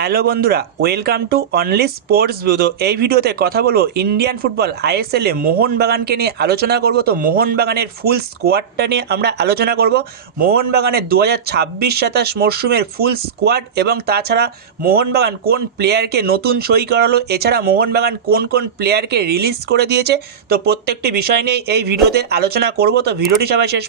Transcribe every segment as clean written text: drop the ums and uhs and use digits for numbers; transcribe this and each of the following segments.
Hello বন্ধুরা, welcome to only sports view. তো এই ভিডিওতে কথা বলবো ইন্ডিয়ান ফুটবল আইএসএলে মোহনবাগানকে নিয়ে আলোচনা করব। তো মোহনবাগানের ফুল স্কোয়াডটা নিয়ে আমরা আলোচনা করব। মোহনবাগানের 2026-27 মরশুমের ফুল স্কোয়াড এবং তাছাড়া মোহনবাগান কোন প্লেয়ারকে নতুন সই করালো, এছাড়া মোহনবাগান কোন কোন প্লেয়ারকে রিলিজ করে দিয়েছে। তো প্রত্যেকটি বিষয় নিয়ে এই ভিডিওতে আলোচনা করব। তো ভিডিওটি সবাই শেষ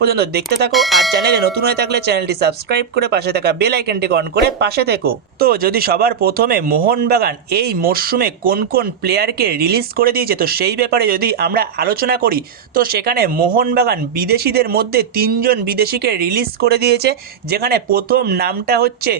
পর্যন্ত দেখতে থাকো, আর চ্যানেলে নতুন হয়ে থাকলে চ্যানেলটি সাবস্ক্রাইব করে পাশে থাকা বেল আইকনটি অন করে পাশে থেকো। তো যদি সবার প্রথমে মোহনবাগান এই মরশুমে কোন কোন প্লেয়ারকে রিলিজ করে দিয়েছে তো সেই ব্যাপারে যদি আমরা আলোচনা করি, তো সেখানে মোহনবাগান বিদেশিদের মধ্যে 3জন বিদেশিকে রিলিজ করে দিয়েছে, যেখানে প্রথম নামটা হচ্ছে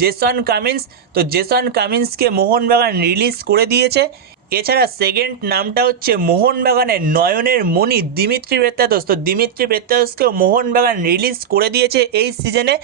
জেসন কামিন্স। তো জেসন কামিন্সকে মোহনবাগান রিলিজ করে দিয়েছে। এছাড়া সেকেন্ড নামটা হচ্ছে মোহনবাগানের নয়নের মণি দিমিত্রি পেত্রাতোস। তো দিমিত্রি পেত্রাতোসকেও মোহনবাগান রিলিজ করে দিয়েছে এই সিজনে।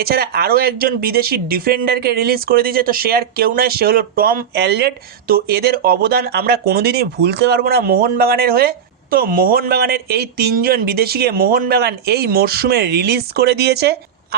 এছাড়া আরও একজন বিদেশি ডিফেন্ডারকে রিলিজ করে দিয়েছে, তো সে আর কেউ নয়, সে হলো টম অ্যালডেট। তো এদের অবদান আমরা কোনোদিনই ভুলতে পারবো না মোহনবাগানের হয়ে। তো মোহনবাগানের এই 3জন বিদেশিকে মোহনবাগান এই মরশুমে রিলিজ করে দিয়েছে।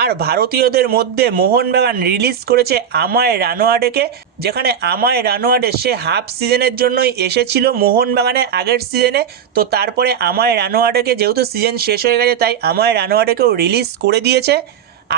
আর ভারতীয়দের মধ্যে মোহনবাগান রিলিজ করেছে আমায় রানোয়াডেকে, যেখানে আমায় রানোয়াডে সে হাফ সিজনের জন্যই এসেছিল মোহনবাগানে আগের সিজনে। তো তারপরে আমায় রানোয়াডেকে যেহেতু সিজন শেষ হয়ে গেছে, তাই আমায় রানোয়াডেকেও রিলিজ করে দিয়েছে।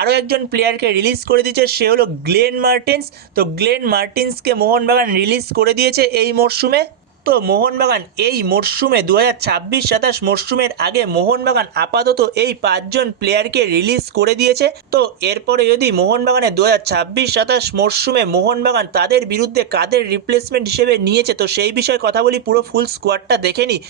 আরও একজন প্লেয়ারকে রিলিজ করে দিয়েছে, সে হলো গ্লেন মার্টিন্স। তো গ্লেন মার্টিন্সকে মোহনবাগান রিলিজ করে দিয়েছে এই মরশুমে। তো মোহনবাগান এই মরশুমে 2026-27 মরশুমের আগে মোহনবাগান আপাতত এই 5জন প্লেয়ারকে রিলিজ করে দিয়েছে। তো এরপরে যদি মোহনবাগানের 2026-27 মরশুমে মোহনবাগান তাদের বিরুদ্ধে কাদের রিপ্লেসমেন্ট হিসেবে নিয়েছে তো সেই বিষয়ে কথা বলি, পুরো ফুল স্কোয়াডটা দেখে নিই।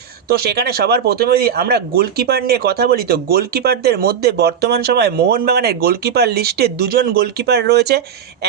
তো সেখানে সবার প্রথমে যদি আমরা গোলকিপার নিয়ে কথা বলি, তো গোলকিপারদের মধ্যে বর্তমান সময় মোহনবাগানের গোলকিপার লিস্টে 2জন গোলকিপার রয়েছে।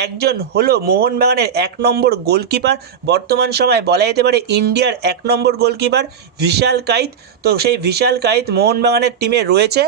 একজন হলো মোহনবাগানের 1 নম্বর গোলকিপার, বর্তমান সময় বলা যেতে পারে ইন্ডিয়ার 1 নম্বর গোলকিপার ভিশাল কাইত। তো সেই ভিশাল কাইত মোহনবাগানের টিমে রয়েছে।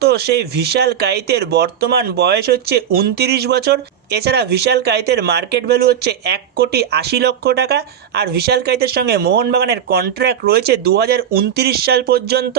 তো সেই ভিশাল কাইতের বর্তমান বয়স হচ্ছে 29 বছর। এছাড়া ভিশাল কাইতের মার্কেট ভ্যালু হচ্ছে 1,80,00,000 টাকা। আর ভিশাল কাইতের সঙ্গে মোহনবাগানের কন্ট্রাক্ট রয়েছে 2029 সাল পর্যন্ত।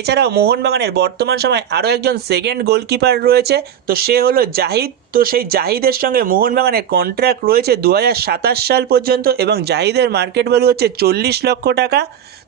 এছাড়াও মোহনবাগানের বর্তমান সময় আরও একজন সেকেন্ড গোলকিপার রয়েছে, তো সে হলো জাহিদ। তো সেই জাহিদের সঙ্গে মোহনবাগানের কন্ট্রাক্ট রয়েছে 2027 সাল পর্যন্ত এবং জাহিদের মার্কেট ভ্যালু হচ্ছে 40 লক্ষ টাকা।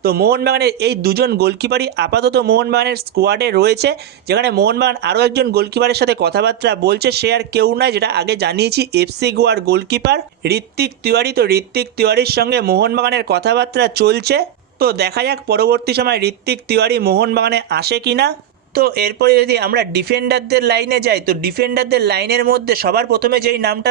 তো মোহনবাগানের এই 2জন গোলকিপারই আপাতত মোহনবাগানের স্কোয়াডে রয়েছে, যেখানে মোহনবাগান আরও একজন গোলকিপারের সাথে কথাবার্তা বলছে, সে আর কেউ নয়, যেটা আগে জানিয়েছি এফসি গোয়ার গোলকিপার ঋত্বিক তিওয়ারি। তো ঋত্বিক তিওয়ারির সঙ্গে মোহনবাগানের কথাবার্তা চলছে। তো দেখা যাক পরবর্তী সময় ঋত্বিক তিওয়ারি মোহনবাগানে আসে কিনা। তো এরপরে যদি আমরা ডিফেন্ডারদের লাইনে যাই, তো ডিফেন্ডারদের লাইনের মধ্যে সবার প্রথমে যেই নামটা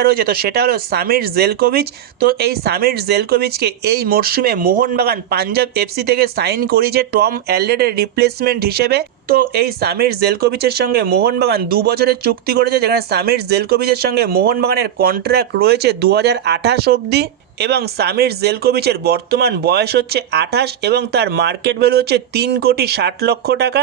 রয়েছে তো সেটা হলো সামির জেলকোভিচ। তো এই সামির জেলকোভিচকে এই মরশুমে মোহনবাগান পাঞ্জাব এফসি থেকে সাইন করিয়েছে টম অ্যালডেটের রিপ্লেসমেন্ট হিসেবে। তো এই সামির জেলকোভিচের সঙ্গে মোহনবাগান 2 বছরের চুক্তি করেছে, যেখানে সামির জেলকোভিচের সঙ্গে মোহনবাগানের কন্ট্রাক্ট রয়েছে 2028 অবধি। এবং সামির জেলকোভিচের বর্তমান বয়স হচ্ছে 28 এবং তার মার্কেট ভ্যালু হচ্ছে 3,60,00,000 টাকা।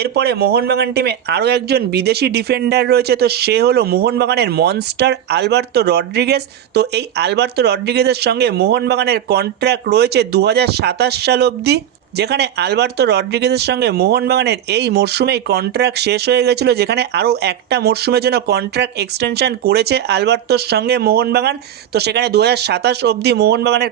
এরপরে মোহনবাগান টিমে আরও একজন বিদেশি ডিফেন্ডার রয়েছে, তো সে হলো মোহনবাগানের মনস্টার আলবার্তো রড্রিগেজ। তো এই আলবার্তো রড্রিগেজের সঙ্গে মোহনবাগানের কন্ট্রাক্ট রয়েছে 2027 সাল অবধি, যেখানে আলবার্তো রড্রিগেজের সঙ্গে মোহনবাগানের এই মরশুমেই কন্ট্রাক্ট শেষ হয়ে গেছিলো, যেখানে আরও একটা মরশুমের জন্য কন্ট্রাক্ট এক্সটেনশন করেছে আলবার্তোর সঙ্গে মোহনবাগান। তো সেখানে 2027 অবধি মোহনবাগানের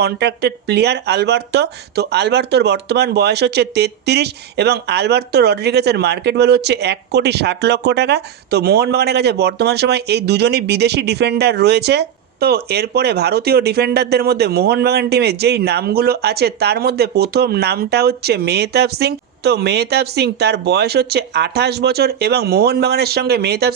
কন্ট্রাক্টেড প্লেয়ার আলবার্তো। তো আলবার্তোর বর্তমান বয়স হচ্ছে 33 এবং আলবার্তো রড্রিগেজের মার্কেট ভ্যালু হচ্ছে 1,60,00,000 টাকা। তো মোহনবাগানের কাছে বর্তমান সময় এই দুজনই বিদেশি ডিফেন্ডার রয়েছে। তো এরপরে ভারতীয় ডিফেন্ডারদের মধ্যে মোহনবাগান টিমে যেই নামগুলো আছে তার মধ্যে প্রথম নামটা হচ্ছে মেহতাব সিং। তো মেহতাব সিং তার বয়স হচ্ছে 28 বছর এবং মোহনবাগানের সঙ্গে মেহতাব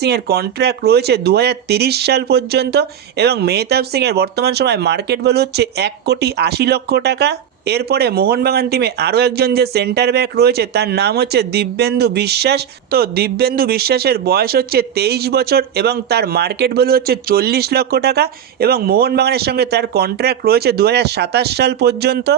সিংয়ের কন্ট্রাক্ট রয়েছে 2030 সাল পর্যন্ত এবং মেহতাব সিংয়ের বর্তমান সময় মার্কেট ভ্যালু হচ্ছে 1,80,00,000 টাকা। এরপরে মোহনবাগান টিমে আরও একজন যে সেন্টার ব্যাক রয়েছে তার নাম হচ্ছে দিব্যেন্দু বিশ্বাস। তো দিব্যেন্দু বিশ্বাসের বয়স হচ্ছে 23 বছর এবং তার মার্কেট ভ্যালু হচ্ছে 40 লক্ষ টাকা এবং মোহনবাগানের সঙ্গে তার কন্ট্রাক্ট রয়েছে 2027 সাল পর্যন্ত।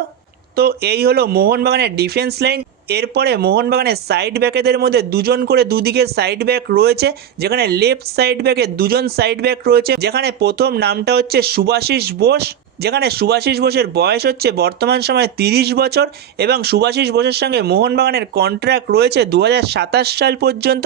তো এই হলো মোহনবাগানের ডিফেন্স লাইন। এরপরে মোহনবাগানের সাইড ব্যাকেদের মধ্যে 2জন করে দুদিকে সাইড ব্যাক রয়েছে, যেখানে লেফট সাইড ব্যাকে 2জন সাইড ব্যাক রয়েছে, যেখানে প্রথম নামটা হচ্ছে শুভাশিস বোস, যেখানে শুভাশিস বোসের বয়স হচ্ছে বর্তমান সময়ে 30 বছর এবং শুভাশিস বোসের সঙ্গে মোহনবাগানের কন্ট্রাক্ট রয়েছে 2027 সাল পর্যন্ত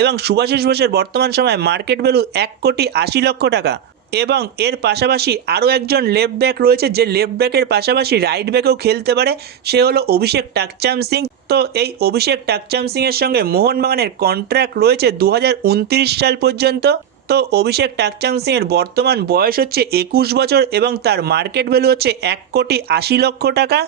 এবং শুভাশিস বোসের বর্তমান সময়ে মার্কেট ভ্যালু 1,80,00,000 টাকা। এবং এর পাশাপাশি আরও একজন লেফট ব্যাক রয়েছে, যে লেফট ব্যাকের পাশাপাশি রাইট ব্যাকেও খেলতে পারে, সে হলো অভিষেক টাকচাম সিং। তো এই অভিষেক টাকচাম সিংয়ের সঙ্গে মোহনবাগানের কন্ট্রাক্ট রয়েছে 2029 সাল পর্যন্ত। তো অভিষেক টাকচাম সিংয়ের বর্তমান বয়স হচ্ছে 21 বছর এবং তার মার্কেট ভ্যালু হচ্ছে 1,80,00,000 টাকা।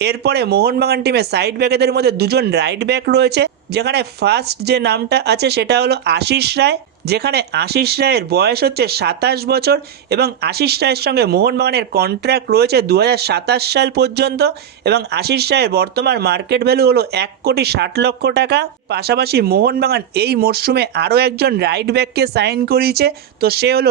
এরপরে মোহনবাগান টিমে সাইড ব্যাকেদের মধ্যে দুজন রাইট ব্যাক রয়েছে, যেখানে ফার্স্ট যে নামটা আছে সেটা হলো আশিস রায়, যেখানে আশিস রায়ের বয়স হচ্ছে 27 বছর এবং আশিস রায়ের সঙ্গে মোহনবাগানের কন্ট্রাক্ট রয়েছে 2027 সাল পর্যন্ত এবং আশিস রায়ের বর্তমান মার্কেট ভ্যালু হলো 1,60,00,000 টাকা। পাশাপাশি মোহনবাগান এই মরশুমে আরও একজন রাইট ব্যাককে সাইন করিয়েছে, তো সে হলো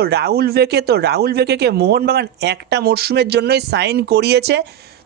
রাহুল ভেকে। তো রাহুল ভেকেকে মোহনবাগান একটা মরশুমের জন্যই সাইন করিয়েছে।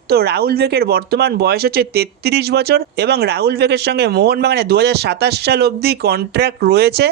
তো রাহুল ভেকের বর্তমান বয়স হচ্ছে 33 বছর এবং রাহুল ভেকের সঙ্গে মোহনবাগানে 2027 সাল অবধি কন্ট্রাক্ট রয়েছে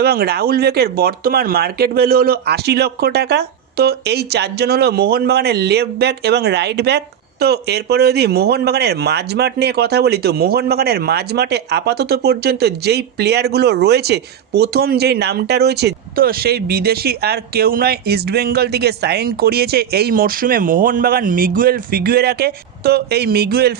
এবং রাহুল ভেকের বর্তমান মার্কেট ভ্যালু হলো 80,00,000 টাকা। তো এই চারজন হলো মোহনবাগানের লেফট ব্যাক এবং রাইট ব্যাক। তো এরপরে যদি মোহনবাগানের মাঝমাঠ নিয়ে কথা বলি, তো মোহনবাগানের মাঝমাঠে আপাতত পর্যন্ত যেই প্লেয়ারগুলো রয়েছে, প্রথম যেই নামটা রয়েছে, তো সেই বিদেশি আর কেউ নয়, ইস্টবেঙ্গল থেকে সাইন করিয়েছে এই মরশুমে মোহনবাগান মিগুয়েল ফিগুয়েরাকে। তো এই মিগুয়েল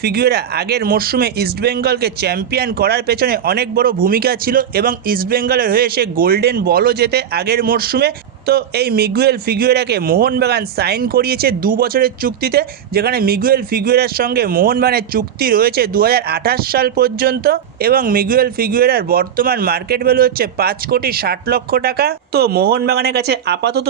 ফিগুয়েরা আগের মরশুমে ইস্টবেঙ্গলকে চ্যাম্পিয়ন করার পেছনে অনেক বড় ভূমিকা ছিল এবং ইস্টবেঙ্গলের হয়ে সে গোল্ডেন বলও জেতে আগের মরশুমে। তো এই মিগুয়েল ফিগুয়েরাকে মোহনবাগান সাইন করিয়েছে 2 বছরের চুক্তিতে, যেখানে মিগুয়েল ফিগুয়েরার সঙ্গে মোহনবাগানের চুক্তি রয়েছে 2028 সাল পর্যন্ত এবং মিগুয়েল ফিগুয়েরার বর্তমান মার্কেট ভ্যালু হচ্ছে 5,60,00,000 টাকা। তো মোহনবাগানের কাছে আপাতত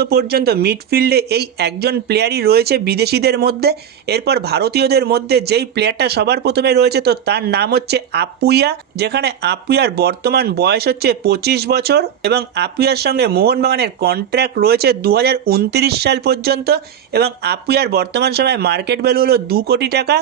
পর্যন্ত মিডফিল্ডে এই একজন প্লেয়ারই রয়েছে বিদেশিদের মধ্যে। এরপর ভারতীয়দের মধ্যে যেই প্লেয়ারটা সবার প্রথমে রয়েছে, তো তার নাম হচ্ছে আপুইয়া, যেখানে আপুইয়ার বর্তমান বয়স হচ্ছে 25 বছর এবং আপুইয়ার সঙ্গে মোহনবাগানের কন্ট্রাক্ট রয়েছে 2029 সাল পর্যন্ত এবং আপুইয়ার বর্তমান সময়ে মার্কেট ভ্যালু হলো 2 কোটি টাকা।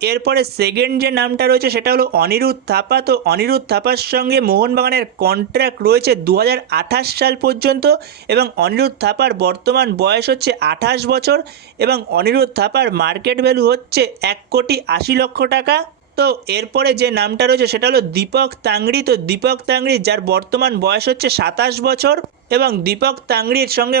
এরপরে সেকেন্ড যে নামটা রয়েছে সেটা হলো অনিরুদ্ধ থাপা। তো অনিরুদ্ধ থাপার সঙ্গে মোহনবাগানের কন্ট্রাক্ট রয়েছে 2028 সাল পর্যন্ত এবং অনিরুদ্ধ থাপার বর্তমান বয়স হচ্ছে 28 বছর এবং অনিরুদ্ধ থাপার মার্কেট ভ্যালু হচ্ছে 1,80,00,000 টাকা। তো এরপরে যে নামটা রয়েছে সেটা হলো দীপক তাংড়ি। তো দীপক তাংড়ি, যার বর্তমান বয়স হচ্ছে 27 বছর এবং দীপক তাংড়ির সঙ্গে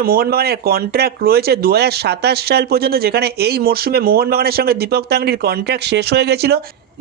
মোহনবাগানের কন্ট্রাক্ট রয়েছে 2027 সাল পর্যন্ত, যেখানে এই মরশুমে মোহনবাগানের সঙ্গে দীপক তাংড়ির কন্ট্রাক্ট শেষ হয়ে গেছিলো,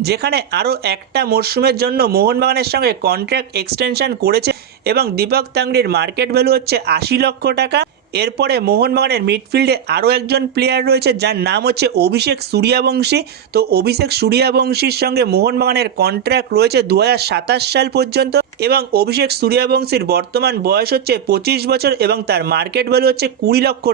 যেখানে আরও একটা মরশুমের জন্য মোহনবাগানের সঙ্গে কন্ট্রাক্ট এক্সটেনশন করেছে এবং দীপক তাংড়ির মার্কেট ভ্যালু হচ্ছে 80,00,000 টাকা। এরপরে মোহনবাগানের মিডফিল্ডে আরও একজন প্লেয়ার রয়েছে, যার নাম হচ্ছে অভিষেক সূর্যবংশী। তো অভিষেক সূর্যবংশীর সঙ্গে মোহনবাগানের কন্ট্রাক্ট রয়েছে 2027 সাল পর্যন্ত এবং অভিষেক সূর্যবংশীর বর্তমান বয়স হচ্ছে 25 বছর এবং তার মার্কেট ভ্যালু হচ্ছে 20,00,000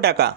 টাকা।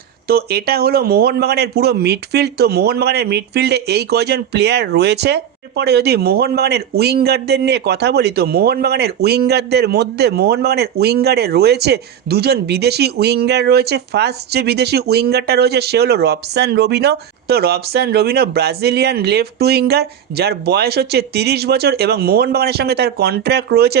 তো এটা হলো মোহনবাগানের পুরো মিডফিল্ড। তো মোহনবাগানের মিডফিল্ডে এই কয়জন প্লেয়ার রয়েছে। এরপরে যদি মোহনবাগানের উইঙ্গারদের নিয়ে কথা বলি, তো মোহনবাগানের উইঙ্গারদের মধ্যে মোহনবাগানের উইঙ্গারে রয়েছে দুজন বিদেশি উইঙ্গার রয়েছে। ফার্স্ট যে বিদেশি উইঙ্গারটা রয়েছে সে হলো রবসান রবিনো। তো রবসান রবিনো ব্রাজিলিয়ান লেফট উইঙ্গার, যার বয়স হচ্ছে 30 বছর এবং মোহনবাগানের সঙ্গে তার কন্ট্রাক্ট রয়েছে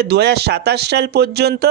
2027 সাল পর্যন্ত।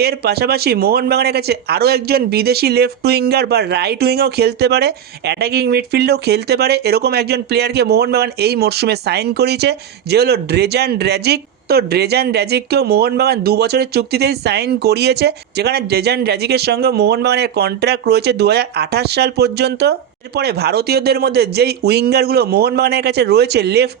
এর পাশাপাশি মোহনবাগানের কাছে আরও একজন বিদেশি লেফট উইঙ্গার বা রাইট উইংও খেলতে পারে, অ্যাটাকিং মিডফিল্ডেও খেলতে পারে, এরকম একজন প্লেয়ারকে মোহনবাগান এই মরশুমে সাইন করেছে, যে হলো ড্রেজান ড্র্যাজিক। তো ড্রেজান ড্র্যাজিককেও মোহনবাগান 2 বছরের চুক্তিতেই সাইন করিয়েছে, যেখানে ড্রেজান ড্র্যাজিকের সঙ্গে মোহনবাগানের কন্ট্রাক্ট রয়েছে 2028 সাল পর্যন্ত। এরপরে ভারতীয়দের মধ্যে যেই উইঙ্গারগুলো মোহনবাগানের কাছে রয়েছে লেফট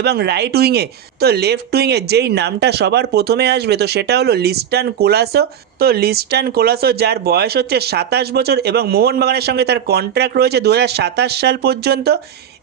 এবং রাইট উইংয়ে, তো লেফট উইংয়ে যেই নামটা সবার প্রথমে আসবে তো সেটা হলো লিস্টান কোলাসো। তো লিস্টান কোলাসো, যার বয়স হচ্ছে 27 বছর এবং মোহনবাগানের সঙ্গে তার কন্ট্রাক্ট রয়েছে 2027 সাল পর্যন্ত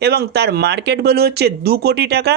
এবং তার মার্কেট ভ্যালু হচ্ছে 2 কোটি টাকা।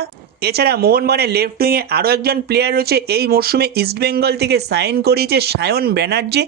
এছাড়া মোহনবাগানের লেফট উইংয়ে আরও একজন প্লেয়ার রয়েছে, এই মরশুমে ইস্টবেঙ্গল থেকে সাইন করিয়েছে সায়ন ব্যানার্জি।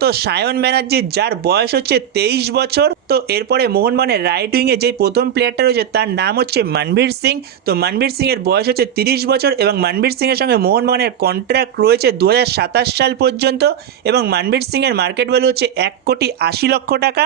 তো সায়ন ব্যানার্জি, যার বয়স হচ্ছে 23 বছর। তো এরপরে মোহনবাগানের রাইট উইংয়ে যেই প্রথম প্লেয়ারটা রয়েছে তার নাম হচ্ছে মনবীর সিং। তো মনবীর সিংয়ের বয়স হচ্ছে 30 বছর এবং মনবীর সিংয়ের সঙ্গে মোহনবাগানের কন্ট্রাক্ট রয়েছে 2027 সাল পর্যন্ত এবং মনবীর সিংয়ের মার্কেট ভ্যালু হচ্ছে 1,80,00,000 টাকা।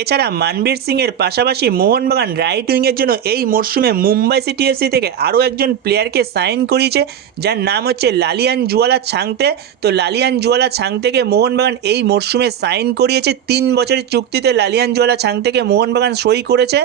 এছাড়া মনবীর সিংয়ের পাশাপাশি মোহনবাগান রাইট উইংয়ের জন্য এই মরশুমে মুম্বাই সিটি এফসি থেকে আরও একজন প্লেয়ারকে সাইন করিয়েছে, যার নাম হচ্ছে লালিয়ান জুয়ালা ছাংতে। তো লালিয়ান জুয়ালা ছাংতেকে মোহনবাগান এই মরশুমে সাইন করিয়েছে 3 বছরের চুক্তিতে লালিয়ান জুয়ালা ছাংতেকে মোহনবাগান সই করেছে।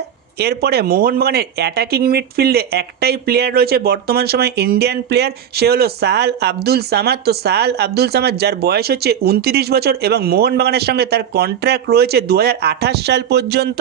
এরপরে মোহনবাগানের অ্যাটাকিং মিডফিল্ডে একটাই প্লেয়ার রয়েছে বর্তমান সময় ইন্ডিয়ান প্লেয়ার, সে হলো সাহাল আব্দুল সামাদ। তো সাহাল আব্দুল সামাদ যার বয়স হচ্ছে 29 বছর এবং মোহনবাগানের সঙ্গে তার কন্ট্রাক্ট রয়েছে 2028 সাল পর্যন্ত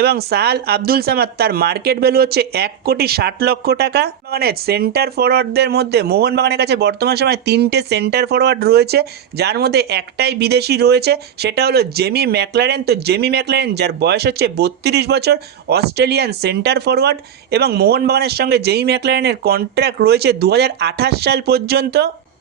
এবং সাহাল আব্দুল সামাদ তার মার্কেট ভ্যালু হচ্ছে 1,60,00,000 টাকা। বাগানের সেন্টার ফরওয়ার্ডদের মধ্যে মোহনবাগানের কাছে বর্তমান সময় 3টে সেন্টার ফরওয়ার্ড রয়েছে, যার মধ্যে একটাই বিদেশি রয়েছে, সেটা হলো জেমি ম্যাকলারেন। তো জেমি ম্যাকলারেন যার বয়স হচ্ছে 32 বছর, অস্ট্রেলিয়ান সেন্টার ফরওয়ার্ড এবং মোহনবাগানের সঙ্গে জেমি ম্যাকলারেনের কন্ট্রাক্ট রয়েছে 2028 সাল পর্যন্ত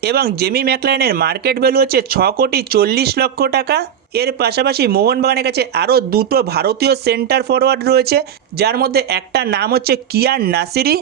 এবং জেমি ম্যাকলারেনের মার্কেট ভ্যালু হচ্ছে 6,40,00,000 টাকা। এর পাশাপাশি মোহনবাগানের কাছে আরও দুটো ভারতীয় সেন্টার ফরওয়ার্ড রয়েছে, যার মধ্যে একটা নাম হচ্ছে কিয়ান নাসিরি,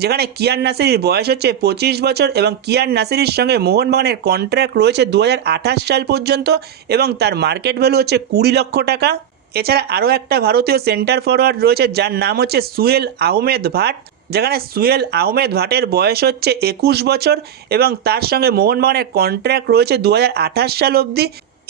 যেখানে কিয়ান নাসিরির বয়স হচ্ছে 25 বছর এবং কিয়ান নাসিরির সঙ্গে মোহনবাগানের কন্ট্রাক্ট রয়েছে 2028 সাল পর্যন্ত এবং তার মার্কেট ভ্যালু হচ্ছে 20,00,000 টাকা। এছাড়া আরও একটা ভারতীয় সেন্টার ফরওয়ার্ড রয়েছে যার নাম হচ্ছে সুয়েল আহমেদ ভাট, যেখানে সুয়েল আহমেদ ভাটের বয়স হচ্ছে 21 বছর এবং তার সঙ্গে মোহনবাগানের কন্ট্রাক্ট রয়েছে 2028 সাল অবধি।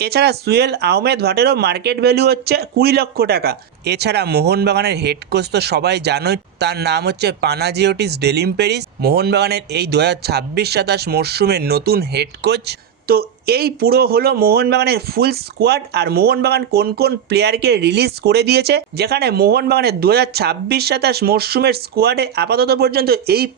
এছাড়া সুয়েল আহমেদ ভাটেরও মার্কেট ভ্যালু হচ্ছে 20,00,000 টাকা। এছাড়া মোহনবাগানের হেড কোচ তো সবাই জানোই, তার নাম হচ্ছে পানাজিওটিস ডেলিম্পেরিস, মোহনবাগানের এই 2026-27 মরশুমের নতুন হেড কোচ। তো এই পুরো হলো মোহনবাগানের ফুল স্কোয়াড আর মোহনবাগান কোন কোন প্লেয়ারকে রিলিজ করে দিয়েছে, যেখানে মোহনবাগানের 2026-27 মরশুমের স্কোয়াডে আপাতত পর্যন্ত এই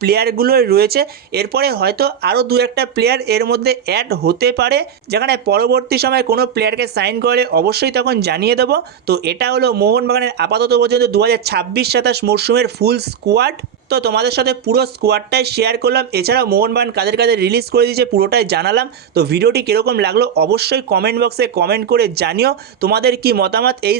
প্লেয়ারগুলোই রয়েছে। এরপরে হয়তো আরও দু একটা প্লেয়ার এর মধ্যে অ্যাড হতে পারে, যেখানে পরবর্তী সময়ে কোনো প্লেয়ারকে সাইন করলে অবশ্যই তখন জানিয়ে দেবো। তো এটা হলো মোহনবাগানের আপাতত পর্যন্ত 2026-27 মরশুমের ফুল স্কোয়াড। তো তোমাদের সাথে পুরো স্কোয়াডটাই শেয়ার করলাম, এছাড়াও মোহনবাগান কাদের কাদের রিলিজ করে দিয়েছে পুরোটাই জানালাম। তো ভিডিওটি কীরকম লাগলো অবশ্যই কমেন্ট বক্সে কমেন্ট করে জানিও তোমাদের কি মতামত এই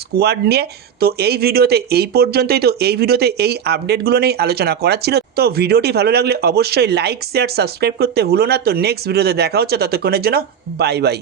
স্কোয়াড নিয়ে। তো এই ভিডিওতে এই পর্যন্তই। তো এই ভিডিওতে এই আপডেটগুলো নিয়েই আলোচনা করার ছিল। তো ভিডিওটি ভালো লাগলে অবশ্যই লাইক শেয়ার সাবস্ক্রাইব করতে ভুলো না। তো নেক্সট ভিডিওতে দেখা হচ্ছে, ততক্ষণের জন্য বাই বাই।